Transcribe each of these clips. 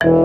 আসসালামু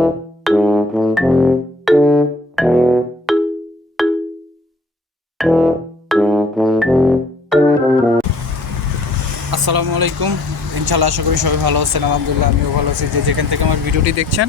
আলাইকুম। ইনশাআল্লাহ আশা করি সবাই ভালো আছেন। আলহামদুলিল্লাহ আমিও ভালো আছি। যে যেখান থেকে আমার ভিডিওটি দেখছেন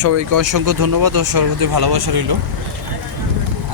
সবাইকে অসংখ্য ধন্যবাদ ও সর্বপ্রতি ভালোবাসা রইল।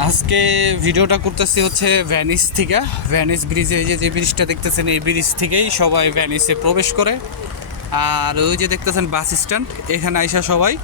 আজকে ভিডিওটা করতেছি হচ্ছে ভ্যানিস থেকে। ভ্যানিস ব্রিজে, এই যে ব্রিজটা দেখতেছেন, এই ব্রিজ থেকেই সবাই ভ্যানিসে প্রবেশ করে। আর ওই যে দেখতেছেন বাস স্ট্যান্ড, এখানে আইসা সবাই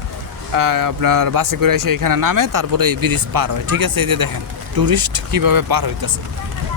আপনার বাসে করে এসে এখানে নামে, তারপরে এই ব্রিজ পার হয়। ঠিক আছে, এই যে দেখেন ট্যুরিস্ট কীভাবে পার হইতেছে।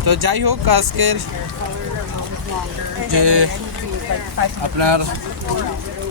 তো যাই হোক, আজকের যে আপনার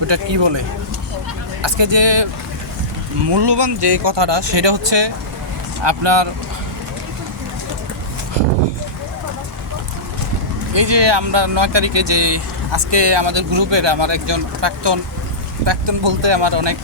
ওটা কি বলে, আজকে যে মূল্যবান যে কথাটা সেটা হচ্ছে আপনার এই যে আমরা 9 তারিখে যে আজকে আমাদের গ্রুপের আমার একজন প্রাক্তন বলতে আমার অনেক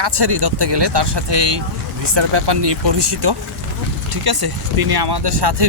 কাছেরই ধরতে গেলে, তার সাথে এই ভিসার ব্যাপার নিয়ে পরিচিত। ঠিক আছে, তিনি আমাদের সাথে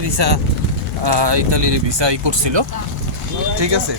ইতালির ভিসা করছিল। ঠিক আছে,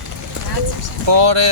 পরে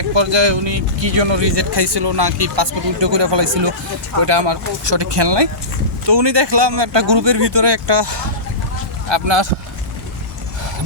এক পর্যায়ে উনি কী জন্য রিজেক্ট খাইছিল না কি পাসপোর্ট উইথড্র করে ফেলাইছিল, ওইটা আমার সঠিক খেয়াল নাই। তো উনি দেখলাম একটা গ্রুপের ভিতরে একটা আপনার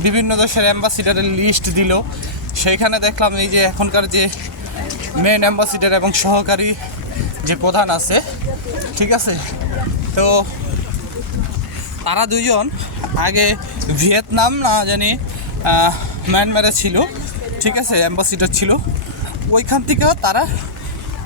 বিভিন্ন দেশের অ্যাম্বাসিডারের লিস্ট দিল। সেইখানে দেখলাম এই যে এখনকার যে মেন অ্যাম্বাসিডার এবং সহকারী যে প্রধান আছে, ঠিক আছে, তো তারা দুইজন আগে ভিয়েতনাম না জানি মায়ানমারে ছিল। ঠিক আছে, অ্যাম্বাসিডার ছিল। ওইখান থেকেও তারা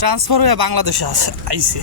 ট্রান্সফার হয়ে বাংলাদেশে আইছে।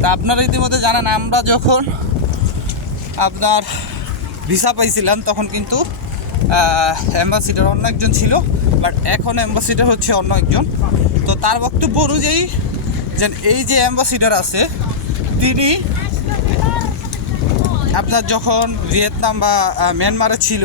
তা আপনারা ইতিমধ্যে জানেন, আমরা যখন আপনার ভিসা পাইছিলাম তখন কিন্তু অ্যাম্বাসিডার অন্য একজন ছিল, বাট এখন অ্যাম্বাসিডার হচ্ছে অন্য একজন। তো তার বক্তব্য অনুযায়ী যে এই যে অ্যাম্বাসিডার আছে, তিনি আপনার যখন ভিয়েতনাম বা মিয়ানমারে ছিল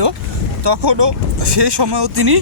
তখনও সেই সময়ও তিনি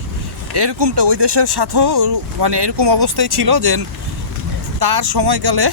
এরকমটা ওই দেশের সাথেও মানে এরকম অবস্থায় ছিল যে তার সময়কালে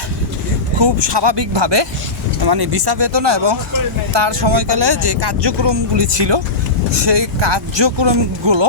খুব স্বাভাবিকভাবে মানে ভিসা পেত না, এবং তার সময়কালে যে কার্যক্রমগুলি ছিল সেই কার্যক্রমগুলো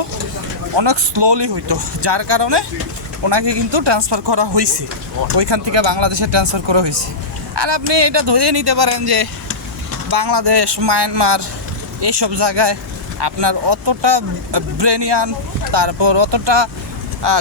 অনেক স্লোলি হইতো, যার কারণে ওনাকে কিন্তু ট্রান্সফার করা হয়েছে, ওইখান থেকে বাংলাদেশে ট্রান্সফার করা হয়েছে। আর আপনি এটা ধরে নিতে পারেন যে বাংলাদেশ, মায়ানমার এইসব জায়গায় আপনার অতটা ব্রেনিয়ান, তারপর অতটা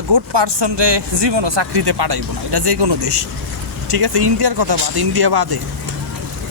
গুড পারসনরে জীবনও চাকরিতে পাঠাইব না, এটা যে কোনো দেশ। ঠিক আছে, ইন্ডিয়ার কথা বাদ, ইন্ডিয়া বাদে।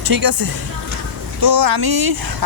ঠিক আছে, তো আমি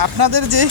আপনাদের যে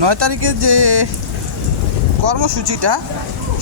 9 তারিখের যে কর্মসূচিটা,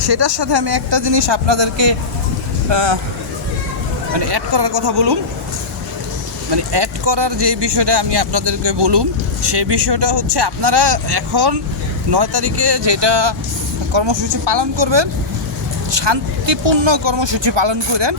সেটার সাথে আমি একটা জিনিস আপনাদেরকে মানে অ্যাড করার কথা বলুন। মানে অ্যাড করার যে বিষয়টা আমি আপনাদেরকে বলুন, সেই বিষয়টা হচ্ছে আপনারা এখন 9 তারিখে যেটা কর্মসূচি পালন করবেন, শান্তিপূর্ণ কর্মসূচি পালন করেন।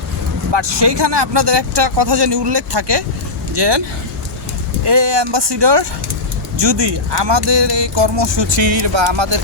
বাট সেইখানে আপনাদের একটা কথা জানি উল্লেখ থাকে যে এই অ্যাম্বাসিডর যদি আমাদের এই কর্মসূচির বা আমাদের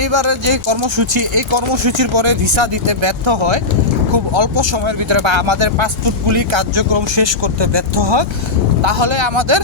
এইবারের যে কর্মসূচি, এই কর্মসূচির পরে ভিসা দিতে ব্যর্থ হয় খুব অল্প সময়ের ভিতরে, বা আমাদের পাসপোর্টগুলি কার্যক্রম শেষ করতে ব্যর্থ হয়, তাহলে আমাদের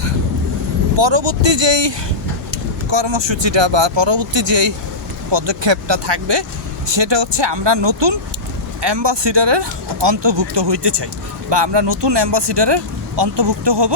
পরবর্তী যেই কর্মসূচিটা বা পরবর্তী যেই পদক্ষেপটা থাকবে সেটা হচ্ছে আমরা নতুন অ্যাম্বাসিডারের অন্তর্ভুক্ত হইতে চাই, বা আমরা নতুন অ্যাম্বাসিডারের অন্তর্ভুক্ত হব,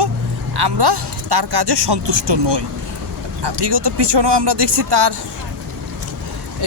আমরা তার কাজে সন্তুষ্ট নই। বিগত পিছনেও আমরা দেখছি তার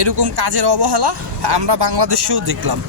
এরকম কাজের অবহেলা আমরা বাংলাদেশেও দেখলাম,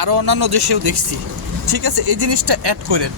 আরও অন্যান্য দেশেও দেখছি। ঠিক আছে, এই জিনিসটা অ্যাড করেন।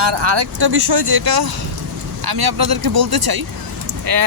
আর আরেকটা বিষয় যেটা আমি আপনাদেরকে বলতে চাই,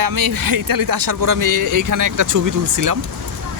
আমি ইতালিতে আসার পর আমি এইখানে একটা ছবি তুলছিলাম।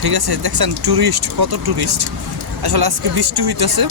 ঠিক আছে, দেখছেন ট্যুরিস্ট, কত ট্যুরিস্ট। আসলে আজকে বৃষ্টি হইতেছে,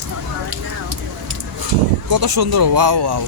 কত সুন্দর, ওয়াও ওয়াও।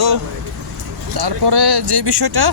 তো তারপরে যে বিষয়টা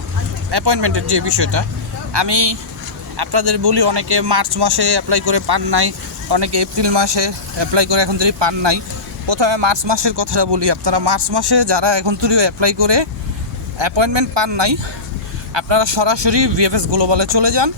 অ্যাপয়েন্টমেন্টের যে বিষয়টা আমি আপনাদের বলি, অনেকে মার্চ মাসে অ্যাপ্লাই করে পান নাই, অনেকে এপ্রিল মাসে অ্যাপ্লাই করে এখন তৈরি পান নাই। প্রথমে মার্চ মাসের কথাটা বলি। আপনারা মার্চ মাসে যারা এখন তৈরি অ্যাপ্লাই করে অ্যাপয়েন্টমেন্ট পান নাই, আপনারা সরাসরি ভিএফএস গ্লোবালে চলে যান,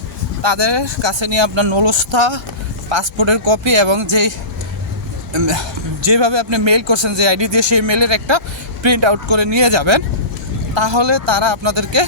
তাদের কাছে নিয়ে আপনার নলস্থা পাসপোর্টের কপি এবং যেভাবে আপনি মেল করছেন যে আইডি দিয়ে, সেই মেলের একটা প্রিন্ট আউট করে নিয়ে যাবেন। তাহলে তারা আপনাদেরকে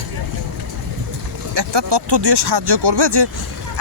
একটা তথ্য দিয়ে সাহায্য করবে যে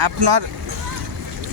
আপনার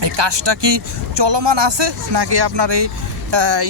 এই কাজটা কি চলমান আছে নাকি আপনার এই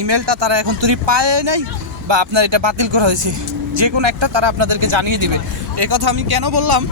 ইমেলটা তারা এখন তৈরি পায় নাই বা আপনার এটা বাতিল করা হয়েছে, যে কোনো একটা তারা আপনাদেরকে জানিয়ে দিবে। এই কথা আমি কেন বললাম,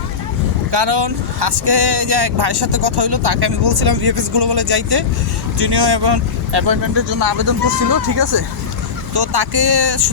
কারণ আজকে যে এক ভাইয়ের সাথে কথা হইলো, তাকে আমি বলছিলাম ভিএফএস গ্লোবালে যাইতে, তিনিও এবং অ্যাপয়েন্টমেন্টের জন্য আবেদন করছিল, ঠিক আছে। তো তাকে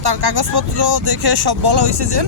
তার কাগজপত্র দেখে সব বলা হয়েছে যে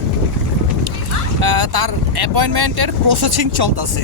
তার অ্যাপয়েন্টমেন্টের প্রসেসিং চলতেছে।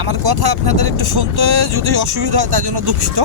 আমার কথা আপনাদের একটু শুনতে যদি অসুবিধা হয় তার জন্য দুঃখিত।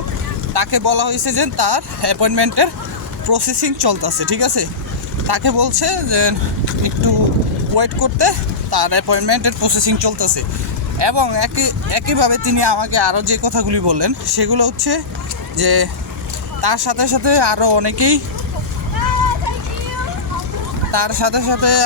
তাকে বলা হয়েছে যে তার অ্যাপয়েন্টমেন্টের প্রসেসিং চলতেছে, ঠিক আছে। তাকে বলছে যে একটু ওয়েট করতে, তার অ্যাপয়েন্টমেন্টের প্রসেসিং চলতেছে। এবং একইভাবে তিনি আমাকে আরও যে কথাগুলি বললেন সেগুলো হচ্ছে যে তার সাথে সাথে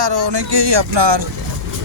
আরও অনেকেই আপনার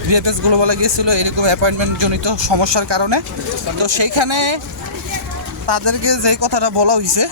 ভিএফএস গ্লোবালে গিয়েছিলো এরকম অ্যাপয়েন্টমেন্ট জনিত সমস্যার কারণে। তো সেইখানে তাদেরকে যেই কথাটা বলা হয়েছে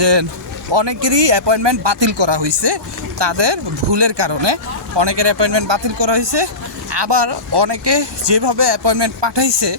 যে অনেকেরই অ্যাপয়েন্টমেন্ট বাতিল করা হয়েছে, তাদের ভুলের কারণে অনেকের অ্যাপয়েন্টমেন্ট বাতিল করা হয়েছে। আবার অনেকে যেভাবে অ্যাপয়েন্টমেন্ট পাঠাইছে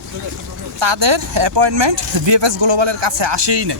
তাদের অ্যাপয়েন্টমেন্ট ভিএফএস গ্লোবালের কাছে আসেই না।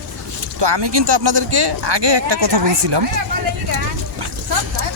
তো আমি কিন্তু আপনাদেরকে আগে একটা কথা বলছিলাম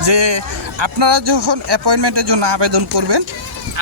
যে আপনারা যখন অ্যাপয়েন্টমেন্টের জন্য আবেদন করবেন,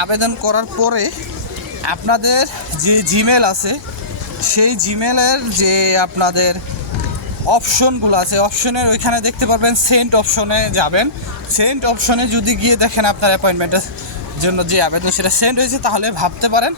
আবেদন করার পরে আপনাদের যে জিমেল আছে সেই জিমেলের যে আপনাদের অপশনগুলো আছে, অপশনের ওইখানে দেখতে পারবেন সেন্ড অপশনে যাবেন। সেন্ড অপশনে যদি গিয়ে দেখেন আপনার অ্যাপয়েন্টমেন্টের জন্য যে আবেদন সেটা সেন্ড হয়েছে, তাহলে ভাবতে পারেন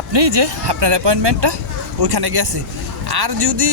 আপনি যে আপনার অ্যাপয়েন্টমেন্টটা ওইখানে গেছে। আর যদি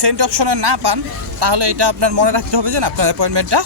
সেন্ড অপশনে না পান তাহলে এটা আপনার মনে রাখতে হবে যে আপনার অ্যাপয়েন্টমেন্টটা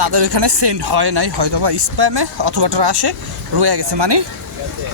তাদের ওইখানে সেন্ড হয় নাই, হয়তো বা স্প্যামে অথবা ট্রাশে রয়ে গেছে, মানে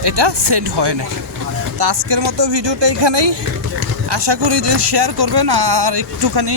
এটা সেন্ড হয় নাই। তো আজকের মতো ভিডিওটা এখানেই, আশা করি যে শেয়ার করবেন। আর একটুখানি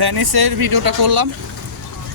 ভ্যানিসের ভিডিওটা করলাম,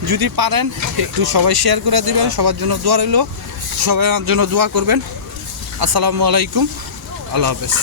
যদি পারেন একটু সবাই শেয়ার করে দিবেন। সবার জন্য দোয়া রইল, সবাই আমার জন্য দোয়া করবেন। আসসালামু আলাইকুম, আল্লাহ হাফেজ।